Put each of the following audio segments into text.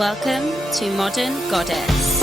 Welcome to Modern Goddess.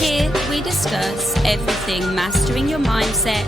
Here we discuss everything mastering your mindset,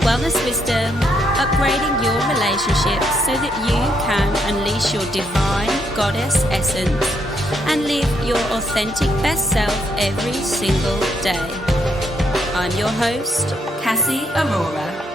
wellness wisdom, upgrading your relationships so that you can unleash your divine goddess essence and live your authentic best self every single day. I'm your host, Cassie Aurora.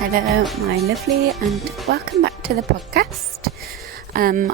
Hello, my lovely, and welcome back to the podcast.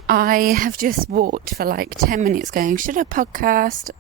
I have just walked for like 10 minutes going, should I podcast?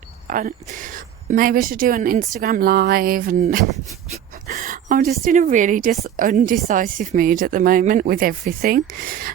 Maybe I should do an Instagram live, and I'm just in a really undecisive mood at the moment with everything.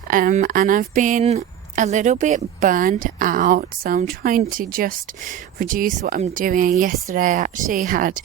And I've been a little bit burnt out, so I'm trying to just reduce what I'm doing. Yesterday I actually had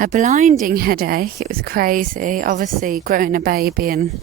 a blinding headache. It was crazy, obviously growing a baby and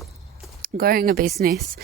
growing a business,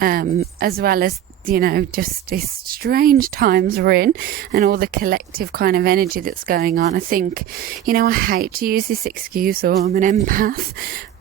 as well as, you know, just these strange times we're in and all the collective kind of energy that's going on. I think, you know, I hate to use this excuse, or I'm an empath,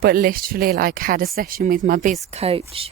but literally like had a session with my biz coach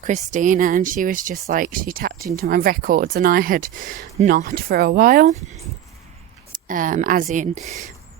Christina, and she was just like, she tapped into my records and I had not for a while, as in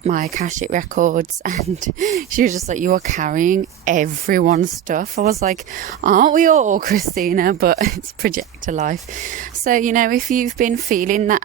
my Akashic records, and she was just like, you are carrying everyone's stuff. I was like, aren't we all, Christina? But it's projector life. So, you know, if you've been feeling that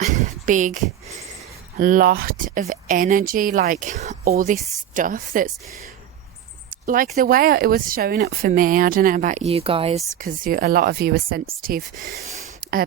big lot of energy, like all this stuff that's like the way it was showing up for me, I don't know about you guys, because a lot of you are sensitive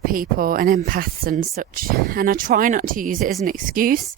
people and empaths and such, and I try not to use it as an excuse,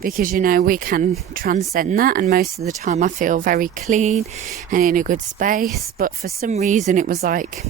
because, you know, we can transcend that, and most of the time I feel very clean and in a good space. But for some reason it was like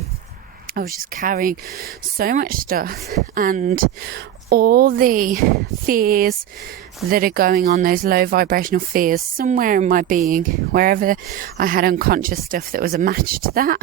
I was just carrying so much stuff, and all the fears that are going on, those low vibrational fears, somewhere in my being, wherever I had unconscious stuff that was a match to that,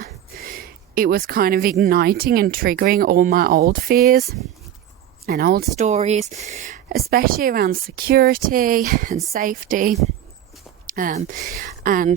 it was kind of igniting and triggering all my old fears and old stories, especially around security and safety, and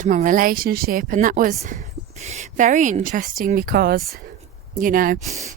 my relationship. And that was very interesting because, you know,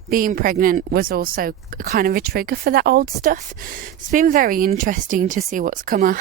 being pregnant was also kind of a trigger for that old stuff. It's been very interesting to see what's come up,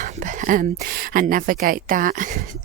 and navigate that,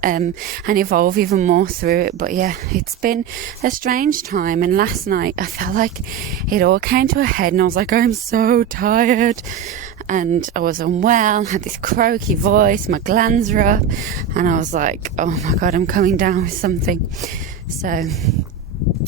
and evolve even more through it. But yeah, it's been a strange time, and last night I felt like it all came to a head, and I was like, I'm so tired, and I was unwell, had this croaky voice, my glands were up, and I was like, oh my god, I'm coming down with something. So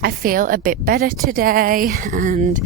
I feel a bit better today, and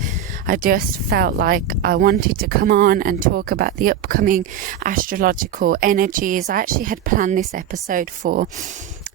I just felt like I wanted to come on and talk about the upcoming astrological energies. I actually had planned this episode for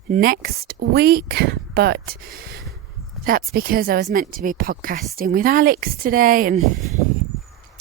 next week, but that's because I was meant to be podcasting with Alex today, and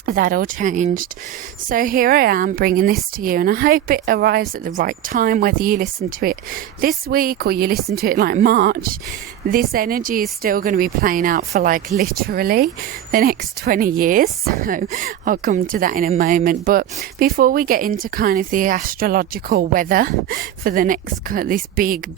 that all changed. So here I am bringing this to you, and I hope it arrives at the right time, whether you listen to it this week or you listen to it like March. This energy is still going to be playing out for like literally the next 20 years, so I'll come to that in a moment. But before we get into kind of the astrological weather for the next, this big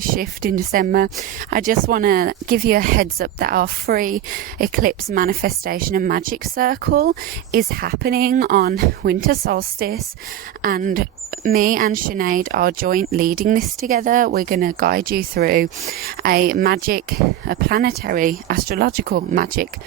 shift in December, I just want to give you a heads up that our free eclipse manifestation and magic circle is happening on winter solstice, and me and Sinead are joint leading this together. We're going to guide you through a planetary astrological magic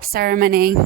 ceremony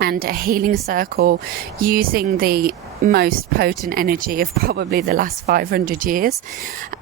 and a healing circle using the most potent energy of probably the last 500 years.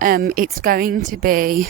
It's going to be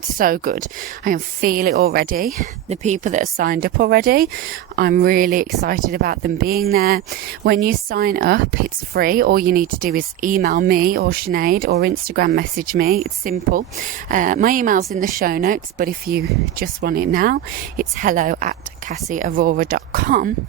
so good. I can feel it already. The people that are signed up already, I'm really excited about them being there. When you sign up, it's free. All you need to do is email me or Sinead or Instagram message me. It's simple. My email's in the show notes, but if you just want it now, it's hello@cassieaurora.com,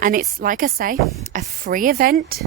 and it's, like I say, a free event.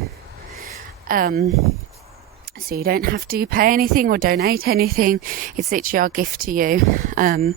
So you don't have to pay anything or donate anything. It's literally our gift to you. And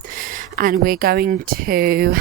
we're going to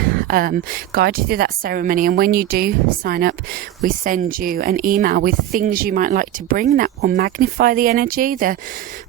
guide you through that ceremony. And when you do sign up, we send you an email with things you might like to bring that will magnify the energy, the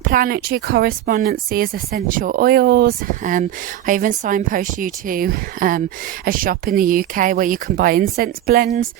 planetary correspondences, essential oils. I even signpost you to a shop in the UK where you can buy incense blends.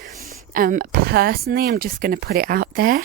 Personally, I'm just going to put it out there.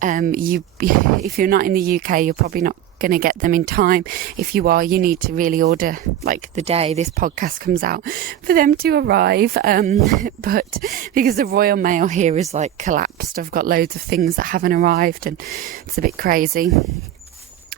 If you're not in the UK, you're probably not going to get them in time. If you are, you need to really order like the day this podcast comes out for them to arrive. But because the Royal Mail here is like collapsed, I've got loads of things that haven't arrived and it's a bit crazy.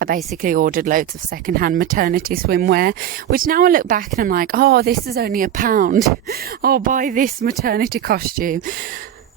I basically ordered loads of secondhand maternity swimwear, which now I look back and I'm like, oh, this is only £1. I'll buy this maternity costume.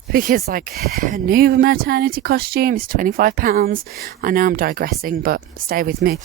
Because like a new maternity costume is £25. I know I'm digressing, but stay with me.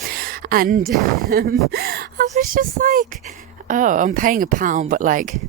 And I was just like, oh, I'm paying £1, but like,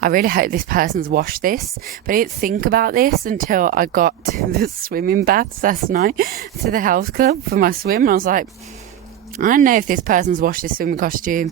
I really hope this person's washed this. But I didn't think about this until I got to the swimming baths last night to the health club for my swim. And I was like, I don't know if this person's washed this swimming costume.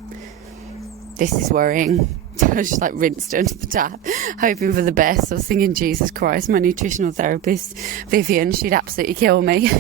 This is worrying. So I just like rinsed it under the tap, hoping for the best. I was thinking, Jesus Christ, my nutritional therapist, Vivian, she'd absolutely kill me.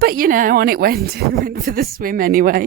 But you know, on it went for the swim anyway.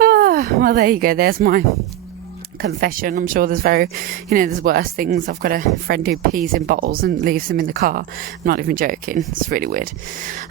Oh, well, there you go. There's my confession. I'm sure there's worse things. I've got a friend who pees in bottles and leaves them in the car. I'm not even joking. It's really weird.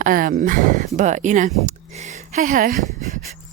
But you know, hey ho,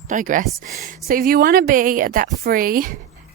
digress. So if you want to be at that free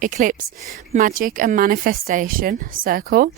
eclipse magic and manifestation circle,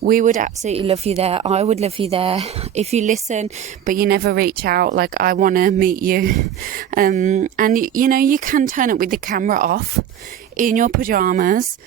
we would absolutely love you there. I would love you there. If you listen but you never reach out, like, I want to meet you. And you know, you can turn up with the camera off in your pajamas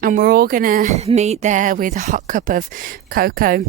and we're all gonna meet there with a hot cup of cocoa.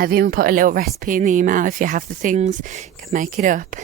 I've even put a little recipe in the email. If you have the things, you can make it up.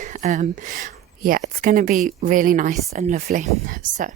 Yeah, it's gonna be really nice and lovely. So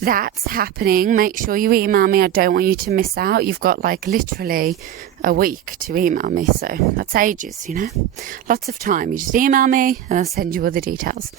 that's happening. Make sure you email me. I don't want you to miss out. You've got like literally a week to email me. So that's ages, you know, lots of time. You just email me and I'll send you all the details.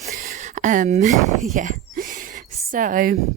Yeah. So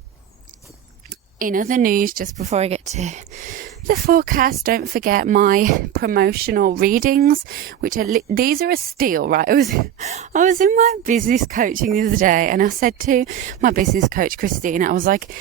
in other news, just before I get to the forecast, don't forget my promotional readings, which are these are a steal, right? I was in my business coaching the other day and I said to my business coach Christine, I was like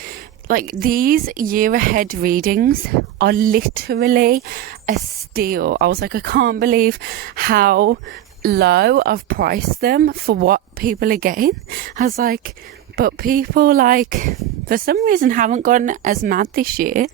these year ahead readings are literally a steal. I was like, I can't believe how low I've priced them for what people are getting. I was like, but people like for some reason haven't gone as mad this year.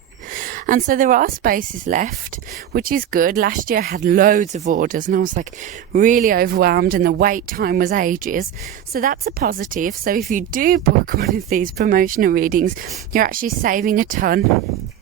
And so there are spaces left, which is good. Last year I had loads of orders and I was like really overwhelmed and the wait time was ages. So that's a positive. So if you do book one of these promotional readings, you're actually saving a ton.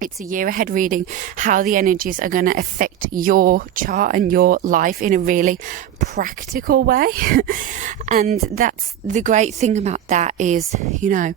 It's a year ahead reading, how the energies are going to affect your chart and your life in a really practical way. And that's the great thing about that is, you know,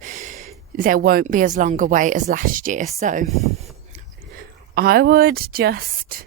there won't be as long a wait as last year. So I would just,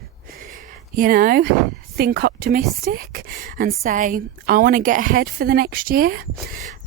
you know, think optimistic and say, I want to get ahead for the next year.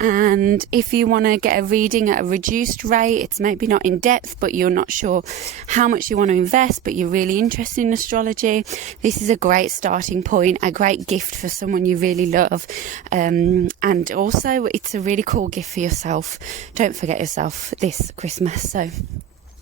And if you want to get a reading at a reduced rate, it's maybe not in depth, but you're not sure how much you want to invest, but you're really interested in astrology, this is a great starting point, a great gift for someone you really love. And also it's a really cool gift for yourself. Don't forget yourself this Christmas. So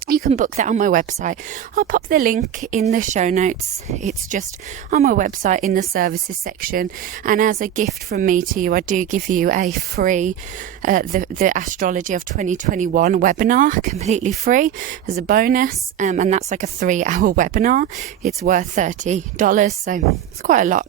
you can book that on my website. I'll pop the link in the show notes. It's just on my website in the services section. And as a gift from me to you, I do give you a free, the Astrology of 2021 webinar, completely free as a bonus. And that's like a 3-hour webinar. It's worth $30. So it's quite a lot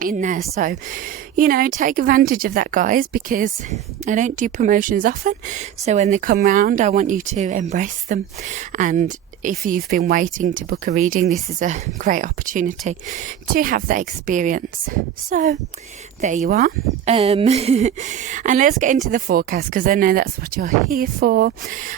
in there. So, you know, take advantage of that, guys, because I don't do promotions often. So when they come round, I want you to embrace them. And if you've been waiting to book a reading, this is a great opportunity to have that experience. So there you are. And let's get into the forecast, because I know that's what you're here for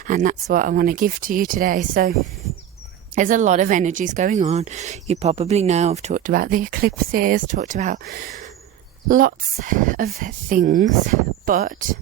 and that's what I want to give to you today. So there's a lot of energies going on. You probably know I've talked about the eclipses, talked about lots of things, but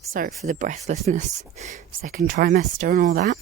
sorry for the breathlessness, second trimester and all that.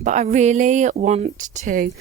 But I really want to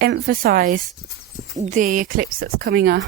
emphasize the eclipse that's coming up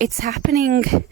it's happening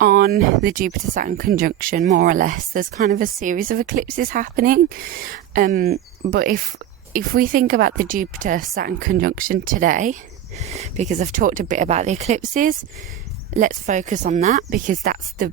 on the Jupiter-Saturn conjunction, more or less. There's kind of a series of eclipses happening. But if we think about the Jupiter-Saturn conjunction today, because I've talked a bit about the eclipses, let's focus on that, because that's the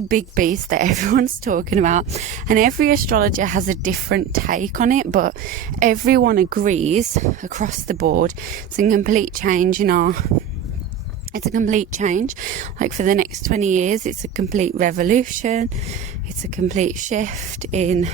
big beast that everyone's talking about. And every astrologer has a different take on it, but everyone agrees across the board it's a complete change like for the next 20 years. It's a complete revolution. It's a complete shift in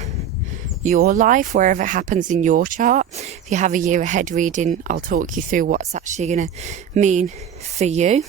your life, wherever it happens in your chart. If you have a year ahead reading, I'll talk you through what's actually going to mean for you,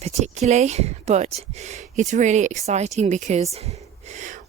particularly. But it's really exciting, because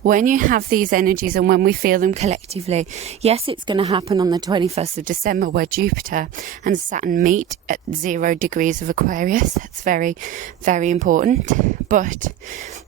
when you have these energies and when we feel them collectively, yes, it's going to happen on the 21st of December, where Jupiter and Saturn meet at 0 degrees of Aquarius. That's very, very important. But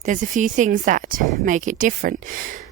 there's a few things that make it different.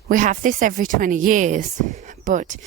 We have this every 20 years, but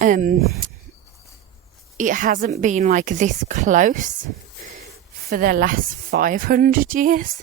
it hasn't been like this close for the last 500 years.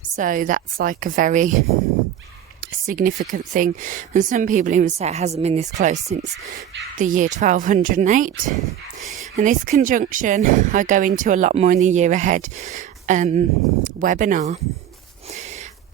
So that's like a very significant thing. And some people even say it hasn't been this close since the year 1208. And this conjunction I go into a lot more in the year ahead webinar.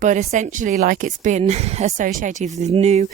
But essentially, like, it's been associated with new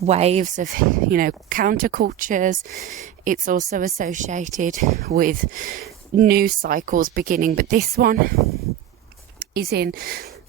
waves of, countercultures. It's also associated with new cycles beginning. But this one is in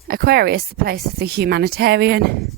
Aquarius, the place of the humanitarian,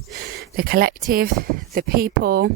the collective, the people.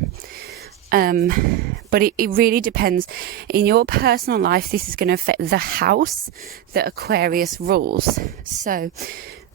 But it really depends. In your personal life, this is going to affect the house that Aquarius rules. So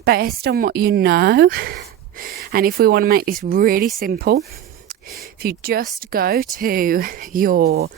based on what you know, and if we want to make this really simple, if you just go to your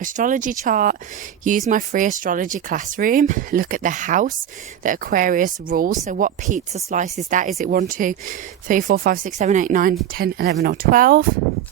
astrology chart, use my free astrology classroom, look at the house that Aquarius rules. So what pizza slice is that? Is it 1, 2, 3, 4, 5, 6, 7, 8, 9, 10, 11 or 12?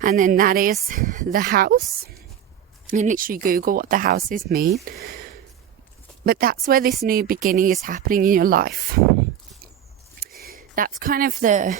And then that is the house. You literally Google what the houses mean. But that's where this new beginning is happening in your life. That's kind of the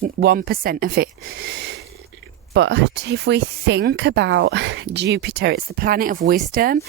1% of it. But if we think about Jupiter, it's the planet of wisdom,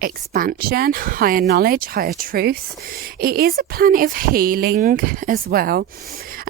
expansion, higher knowledge, higher truth. It is a planet of healing as well.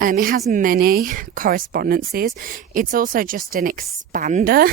It has many correspondences. It's also just an expander.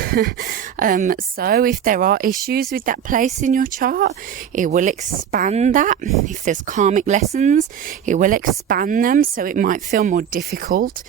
So if there are issues with that place in your chart, it will expand that. If there's karmic lessons, it will expand them, so it might feel more difficult.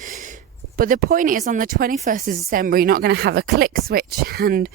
But the point is, on the 21st of December, you're not going to have a click switch and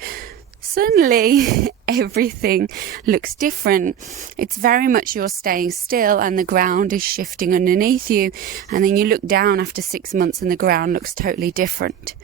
suddenly everything looks different. It's very much you're staying still and the ground is shifting underneath you. And then you look down after 6 months and the ground looks totally different.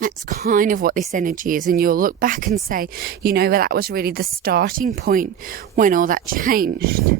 That's kind of what this energy is. And you'll look back and say, that was really the starting point when all that changed.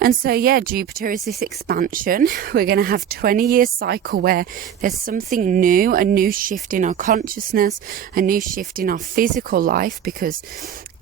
And so, Jupiter is this expansion. We're going to have 20-year cycle where there's something new, a new shift in our consciousness, a new shift in our physical life. Because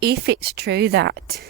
if it's true that,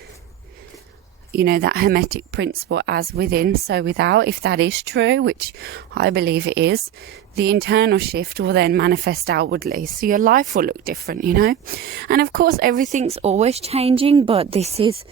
that Hermetic principle, as within, so without, if that is true, which I believe it is, the internal shift will then manifest outwardly. So your life will look different, And of course, everything's always changing, but this is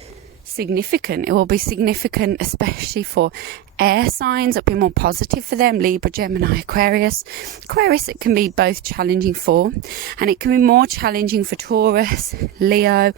significant. It will be significant, especially for air signs. It'll be more positive for them: Libra, Gemini, Aquarius. It can be both challenging for, and it can be more challenging for Taurus, Leo,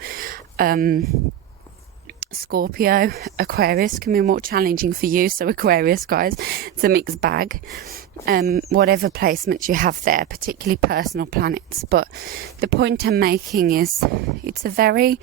Scorpio. Aquarius can be more challenging for you. So Aquarius, guys, it's a mixed bag. Whatever placements you have there, particularly personal planets. But the point I'm making is, it's a very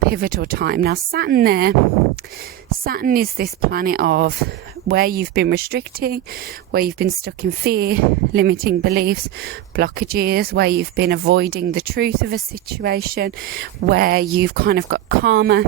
pivotal time. Now Saturn is this planet of where you've been restricting, where you've been stuck in fear, limiting beliefs, blockages, where you've been avoiding the truth of a situation, where you've kind of got karma.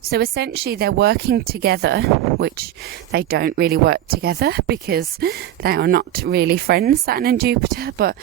So essentially they're working together, which they don't really work together because they are not really friends, Saturn and Jupiter, but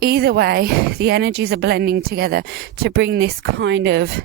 either way, the energies are blending together to bring this kind of,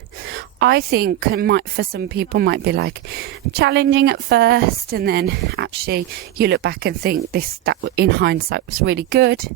I think, for some people might be like challenging at first, and then actually you look back and think that in hindsight was really good.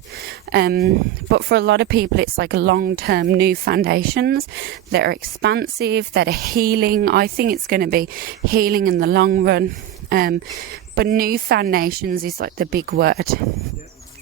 But for a lot of people, it's like long-term new foundations that are expansive, that are healing. I think it's going to be healing in the long run. But new foundations is like the big word.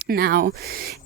Now,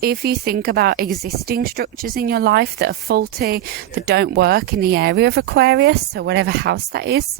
if you think about existing structures in your life that are faulty, that don't work in the area of Aquarius, so whatever house that is,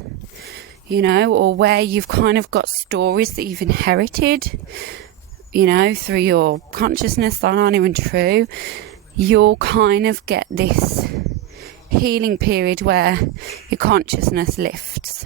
or where you've kind of got stories that you've inherited, through your consciousness that aren't even true, you'll kind of get this healing period where your consciousness lifts.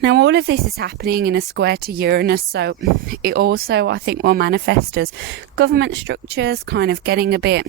Now, all of this is happening in a square to Uranus, so it also, I think, will manifest as government structures kind of getting a bit...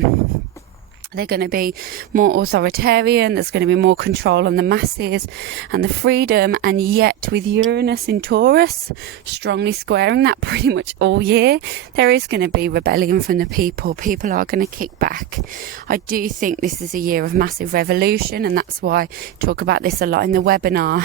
They're going to be more authoritarian, there's going to be more control on the masses and the freedom, and yet with Uranus in Taurus strongly squaring that pretty much all year, there is going to be rebellion from the people. People are going to kick back. I do think this is a year of massive revolution, and that's why I talk about this a lot in the webinar,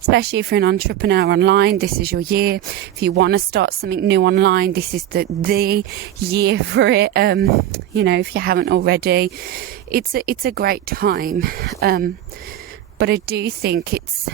especially if you're an entrepreneur online. This is your year. If you want to start something new online, this is the year for it. If you haven't already, it's a great time, but I do think it's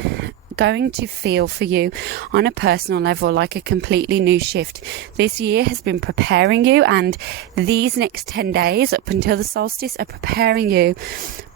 going to feel for you on a personal level like a completely new shift. This year has been preparing you, and these next 10 days up until the solstice are preparing you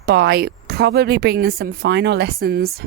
by probably bringing some final lessons,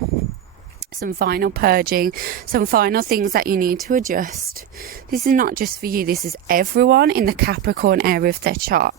some final purging, some final things that you need to adjust. This is not just for you, this is everyone in the Capricorn area of their chart.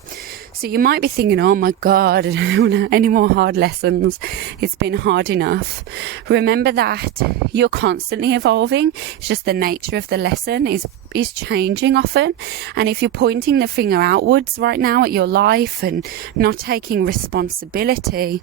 So you might be thinking, oh my God, I don't want any more hard lessons. It's been hard enough. Remember that you're constantly evolving. It's just the nature of the lesson is changing often. And if you're pointing the finger outwards right now at your life and not taking responsibility,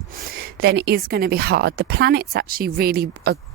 then it is going to be hard. The planets actually really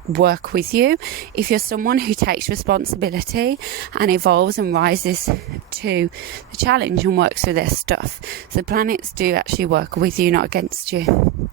work with you if you're someone who takes responsibility and evolves and rises to the challenge and works through their stuff. So the planets do actually work with you, not against you.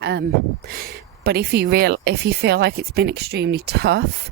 But if you feel like it's been extremely tough,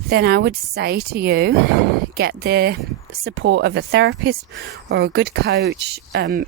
then I would say to you, get the support of a therapist or a good coach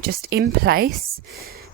just in place,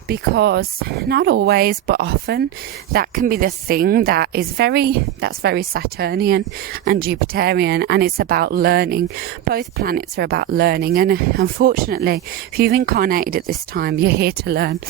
because not always, but often that can be the thing that's very Saturnian and Jupiterian, and it's about learning. Both planets are about learning, and unfortunately, if you've incarnated at this time, you're here to learn.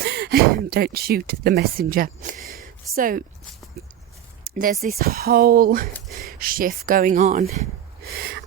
Don't shoot the messenger. So there's this whole shift going on,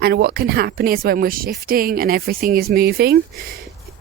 and what can happen is when we're shifting and everything is moving,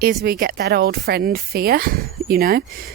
is we get that old friend fear,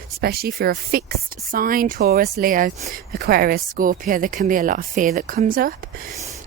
especially if you're a fixed sign, Taurus, Leo, Aquarius, Scorpio, there can be a lot of fear that comes up.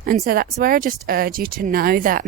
And so that's where I just urge you to know that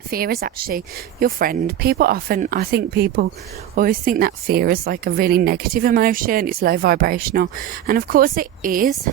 fear is actually your friend. I think people always think that fear is like a really negative emotion, it's low vibrational, and of course it is,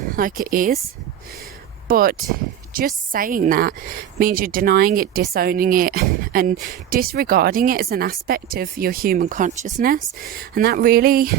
but just saying that means you're denying it, disowning it, and disregarding it as an aspect of your human consciousness, and that really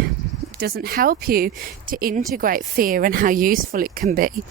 doesn't help you to integrate fear and how useful it can be.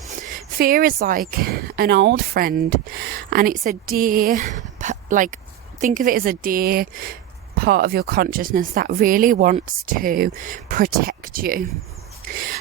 Fear is like an old friend, and it's a dear, think of it as a dear part of your consciousness that really wants to protect you.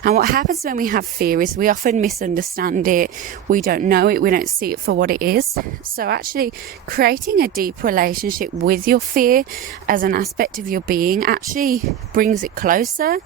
And what happens when we have fear is we often misunderstand it, we don't know it, we don't see it for what it is. So actually creating a deep relationship with your fear as an aspect of your being actually brings it closer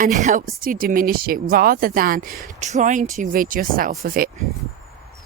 and helps to diminish it, rather than trying to rid yourself of it.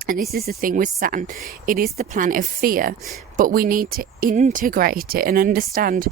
And this is the thing with Saturn, it is the planet of fear, but we need to integrate it and understand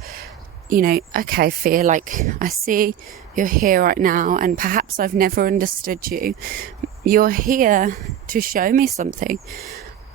okay, fear, like, I see you're here right now, and perhaps I've never understood you. You're here to show me something.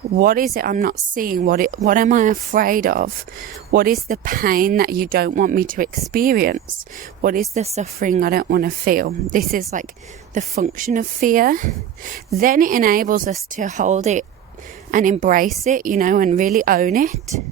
What is it I'm not seeing? What am I afraid of? What is the pain that you don't want me to experience? What is the suffering I don't want to feel? This is like the function of fear. Then it enables us to hold it and embrace it, and really own it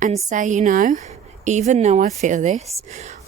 and say, even though I feel this,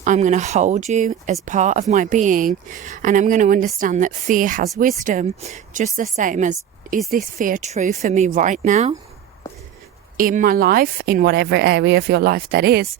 I'm going to hold you as part of my being, and I'm going to understand that fear has wisdom, just the same as, is this fear true for me right now in my life, in whatever area of your life that is?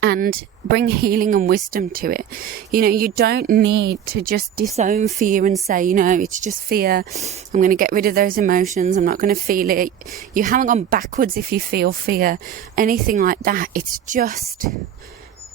And bring healing and wisdom to it. You don't need to just disown fear and say, it's just fear. I'm going to get rid of those emotions. I'm not going to feel it. You haven't gone backwards if you feel fear, anything like that. It's just,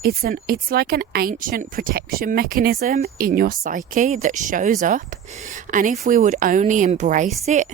it's like an ancient protection mechanism in your psyche that shows up. And if we would only embrace it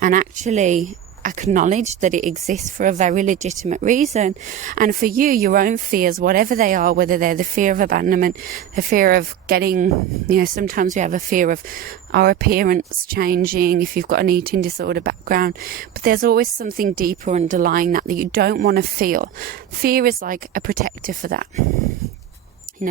and actually acknowledge that it exists for a very legitimate reason, and for you, your own fears, whatever they are, whether they're the fear of abandonment, the fear of getting, sometimes we have a fear of our appearance changing if you've got an eating disorder background, but there's always something deeper underlying that you don't want to feel. Fear is like a protector for that,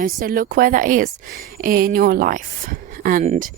so look where that is in your life, and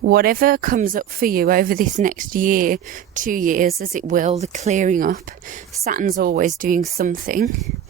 whatever comes up for you over this next year, 2 years, as it will, the clearing up, Saturn's always doing something,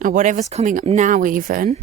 and whatever's coming up now even,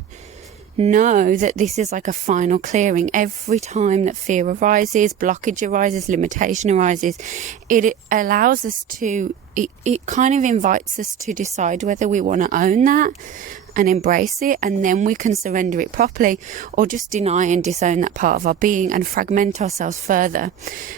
know that this is like a final clearing. Every time that fear arises, blockage arises, limitation arises, it allows us to, it kind of invites us to decide whether we want to own that and embrace it, and then we can surrender it properly, or just deny and disown that part of our being and fragment ourselves further.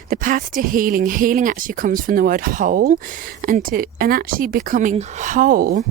The path to healing actually comes from the word whole, and actually becoming whole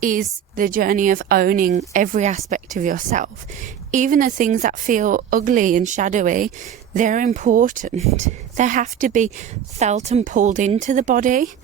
is the journey of owning every aspect of yourself. Even the things that feel ugly and shadowy, they're important. They have to be felt and pulled into the body,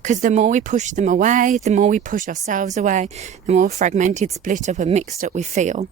because the more we push them away, the more we push ourselves away, the more fragmented, split up and mixed up we feel.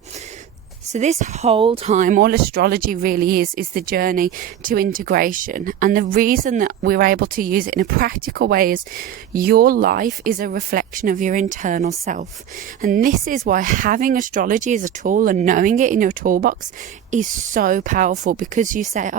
So this whole time, all astrology really is the journey to integration. And the reason that we're able to use it in a practical way is your life is a reflection of your internal self. And this is why having astrology as a tool and knowing it in your toolbox is so powerful, because you say,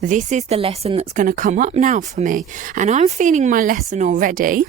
this is the lesson that's going to come up now for me. And I'm feeling my lesson already,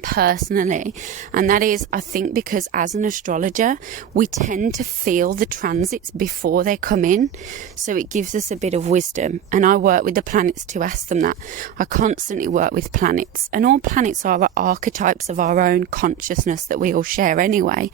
personally, and that is, I think, because as an astrologer we tend to feel the transits before they come in, so it gives us a bit of wisdom. And I work with the planets to ask them that. I constantly work with planets, and all planets are archetypes of our own consciousness that we all share anyway.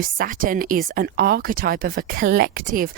Saturn is an archetype of a collective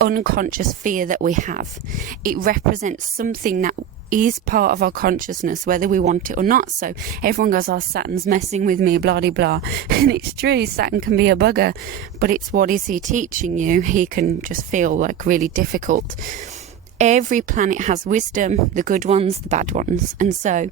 unconscious fear that we have. It represents something that is part of our consciousness, whether we want it or not. So everyone goes, Saturn's messing with me, blah de blah, and it's true, Saturn can be a bugger, but it's, what is he teaching you? He can just feel like really difficult. Every planet has wisdom, the good ones, the bad ones. And so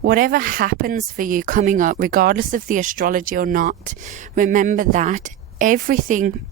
whatever happens for you coming up, regardless of the astrology or not, remember that everything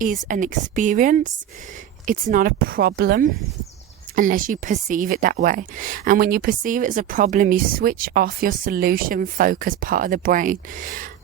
is an experience. It's not a problem unless you perceive it that way. And when you perceive it as a problem, you switch off your solution focus part of the brain.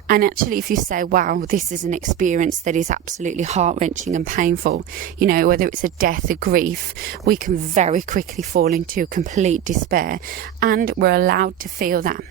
And actually, if you say, wow, this is an experience that is absolutely heart-wrenching and painful, whether it's a death, a grief, we can very quickly fall into complete despair, and we're allowed to feel that.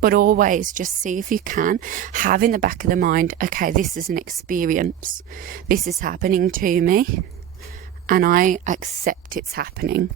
But always just see, if you can, have in the back of the mind, okay, this is an experience. This is happening to me, and I accept it's happening.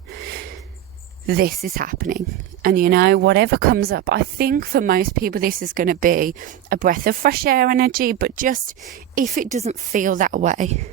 This is happening. And whatever comes up, I think for most people this is going to be a breath of fresh air energy, but just if it doesn't feel that way,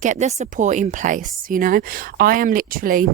get the support in place. I am literally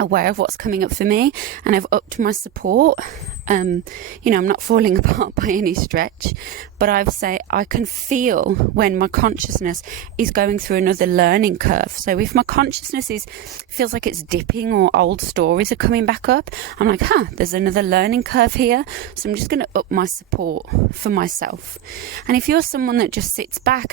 aware of what's coming up for me, and I've upped my support. I'm not falling apart by any stretch, but I can feel when my consciousness is going through another learning curve. So if my consciousness feels like it's dipping, or old stories are coming back up, I'm like, there's another learning curve here. So I'm just going to up my support for myself. And if you're someone that just sits back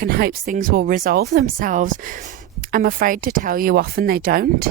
and hopes things will resolve themselves, I'm afraid to tell you, often they don't.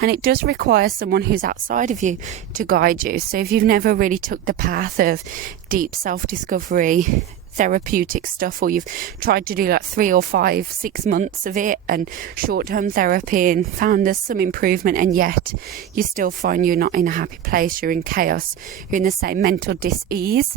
And it does require someone who's outside of you to guide you. So if you've never really took the path of deep self-discovery, therapeutic stuff, or you've tried to do like 3 or 5, 6 months of it and short-term therapy and found there's some improvement, and yet you still find you're not in a happy place, you're in chaos, you're in the same mental dis-ease,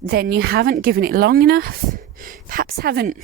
then you haven't given it long enough, perhaps haven't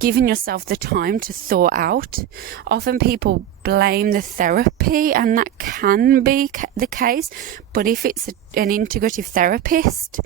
given yourself the time to thaw out. Often people blame the therapy, and that can be the case, but if it's an integrative therapist,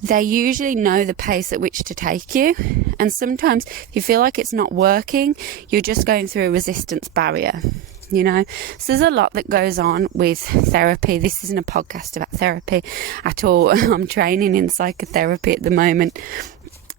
they usually know the pace at which to take you. And sometimes if you feel like it's not working, you're just going through a resistance barrier. So there's a lot that goes on with therapy. This isn't a podcast about therapy at all. I'm training in psychotherapy at the moment,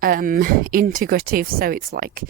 integrative, so it's like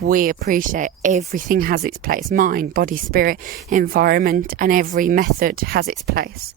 we appreciate everything has its place: mind, body, spirit, environment, and every method has its place.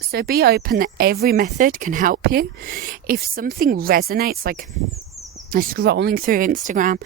So be open that every method can help you. If something resonates, like scrolling through Instagram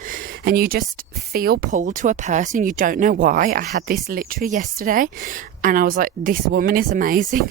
and you just feel pulled to a person, you don't know why. I had this literally yesterday, and I was like, this woman is amazing.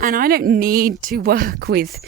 And I don't need to work with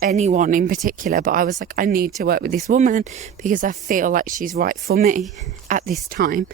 anyone in particular, but I was like, I need to work with this woman because I feel like she's right for me at this time.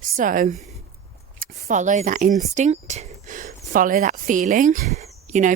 So follow that instinct, follow that feeling,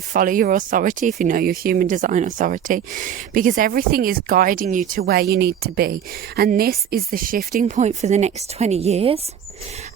follow your authority if you know your human design authority, because everything is guiding you to where you need to be. And this is the shifting point for the next 20 years.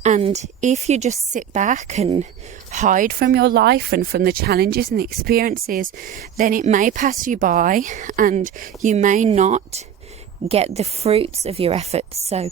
And if you just sit back and hide from your life and from the challenges and the experiences, then it may pass you by and you may not get the fruits of your efforts. So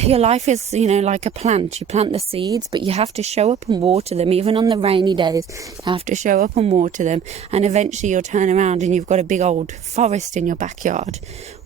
your life is, like a plant. You plant the seeds, but you have to show up and water them. Even on the rainy days, you have to show up and water them. And eventually you'll turn around and you've got a big old forest in your backyard.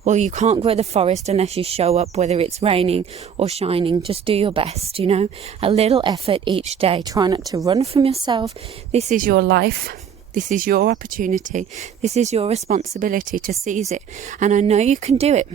Well, you can't grow the forest unless you show up, whether it's raining or shining. Just do your best, a little effort each day. Try not to run from yourself. This is your life. This is your opportunity. This is your responsibility to seize it. And I know you can do it.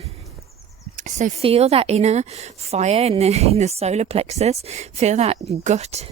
So feel that inner fire in the solar plexus. Feel that gut,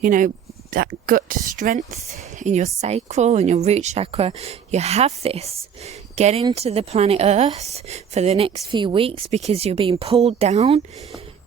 that gut strength in your sacral and your root chakra. You have this. Get into the planet Earth for the next few weeks, because you're being pulled down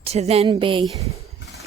to then be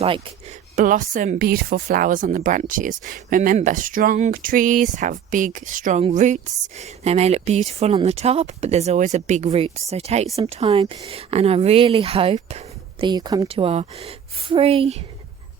like blossom, beautiful flowers on the branches. Remember, strong trees have big, strong roots. They may look beautiful on the top, but there's always a big root. So take some time, and I really hope that you come to our free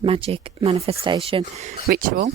magic manifestation ritual.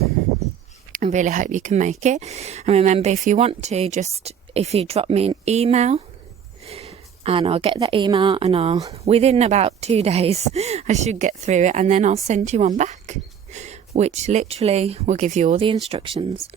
I really hope you can make it. And remember, if you want to, if you drop me an email, and I'll get that email, and within about 2 days, I should get through it, and then I'll send you one back, which literally will give you all the instructions.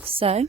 So,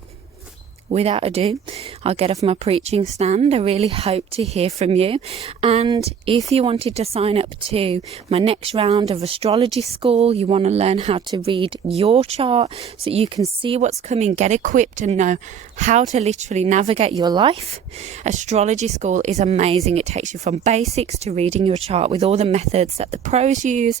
without ado, I'll get off my preaching stand. I really hope to hear from you. And if you wanted to sign up to my next round of astrology school, you want to learn how to read your chart so you can see what's coming, get equipped and know how to literally navigate your life, astrology school is amazing. It takes you from basics to reading your chart with all the methods that the pros use.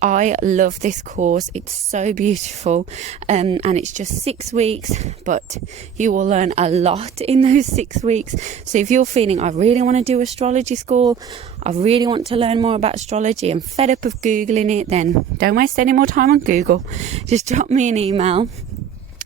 I love this course. It's so beautiful, and it's just 6 weeks, but you will learn a lot in those 6 weeks. So if you're feeling, I really want to do astrology school, I really want to learn more about astrology, I'm fed up of Googling it, then don't waste any more time on Google. Just drop me an email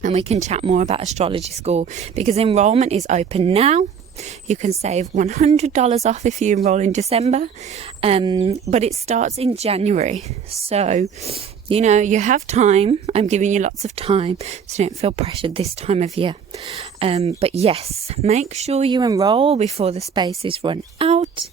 and we can chat more about astrology school, because enrollment is open now. You can save $100 off if you enroll in December, but it starts in January. So, you have time. I'm giving you lots of time, so don't feel pressured this time of year. But yes, make sure you enroll before the spaces run out.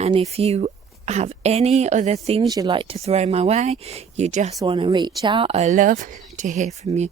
And if you have any other things you'd like to throw my way, you just want to reach out, I love to hear from you.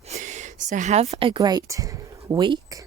So have a great week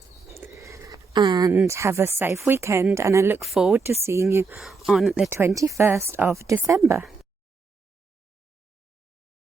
and have a safe weekend, and I look forward to seeing you on the 21st of December.